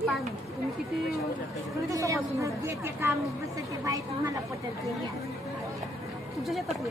तुम्ही किती ते काम बसते बाई तुम्हाला पटत तुमच्या शेतातले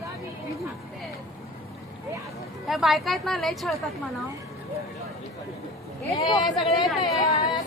काय बायका आहेत ना लय छळतात मला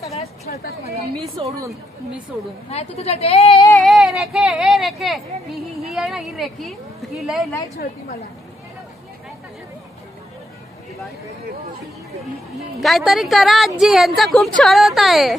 सगळ्यात छळतात मला मी सोडून नाही तू तुझ्या रेखे ही आहे ना ही रेखी ही लय छळती मला काहीतरी करा आजी यांचा खूप छळ होत आहे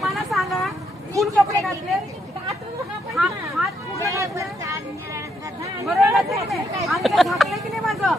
मला सांगा फुल कपडे घातले हात झाकले की नाही माझं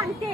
सांगते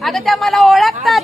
आता त्या मला ओळखतात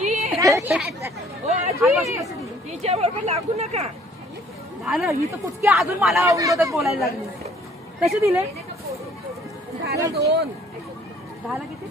तिच्याबरोबर लागू नका झालं ही तर कुठकी अजून मला विरोधात बोलायला लागली कसे दिले झालं 2 झालं किती 2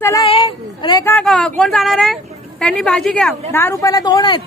चला रेखा कोण जाणार आहे त्यांनी भाजी घ्या 10 रुपयाला 2 आहेत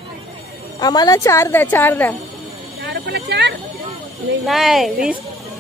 आम्हाला 4 द्या 4 द्या 10 रुपयाला 4 नाही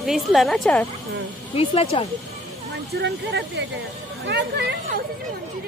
20 ला ना 4 20 ला 4 मंचुरियन खरंच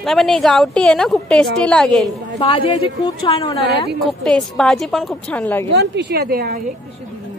नाही पण ही गावठी आहे ना खूप टेस्टी लागेल भाजी याची खूप छान होणार आहे खूप टेस्ट भाजी पण खूप छान लागेल 2 पिशव्या द्या एक पिशवी दिली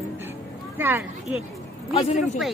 20 रुपये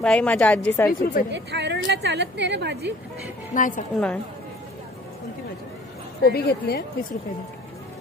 बाई माझ्या आजी सारखी थायरॉइडला चालत नाही ना भाजी नाही नाही कोबी घेतली 20 रुपये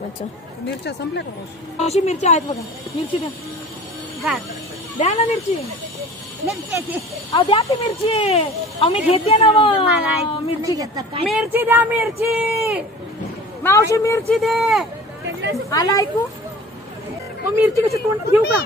अच्छा मिरच्या संपल्या का अशी मिरची आहेत बघा मिरची द्या द्या ना मिरची अहो द्या ती मिरची अहो मी घेते ना मग मिरची मिरची द्या मिरची मावशी मिरची दे आला ऐकू मग मिरची कशी तोंडात घेऊ का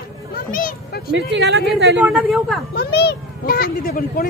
मिरची घाला मिरची तोंडात घेऊ का पण कोणी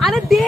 अरे दे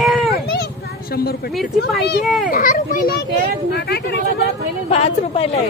100 रुपये मिरची पाहिजे 5 रुपयाला आहे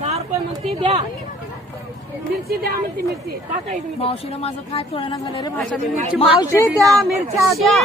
10 रुपये मग ती द्या मिरची द्या म्हणते मिरची मावशीला माझं काय कळना झालं रे भाषा मी मिरची मावशी द्या मिरच्या द्या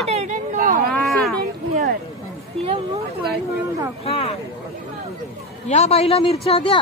या बाईला मिरच्या द्या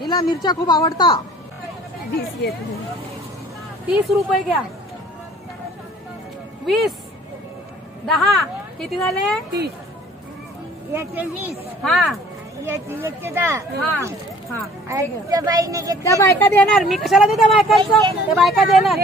हिला मिरच्या खूप आवडता 30 रुपये घ्या 20 10 किती झाले 30 याचे 20 हा याचे 10 हा हा त्या बाईने त्या बायका देणार मी कशाला देते बायकांचं त्या बायका देणार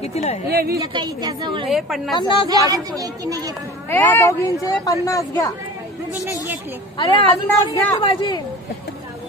कितीला आहे 50 दोघींचे 50 घ्या अरे अजून घ्या भाजी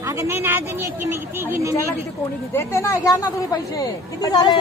अगं नाही ना अजून एक नाही कोणी देते ना घ्या ना तुम्ही पैसे किती झाले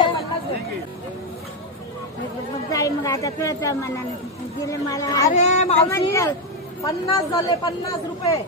मग आता कळत मनाने दिले मला अरे मावशी 50 झाले 50 रुपये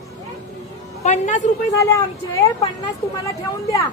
50 रुपये झाले आमचे 50 तुम्हाला ठेवून द्या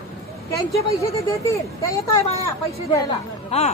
त्यांचे पैसे ते देतील त्या येत आहे बाया पैसे द्यायला हा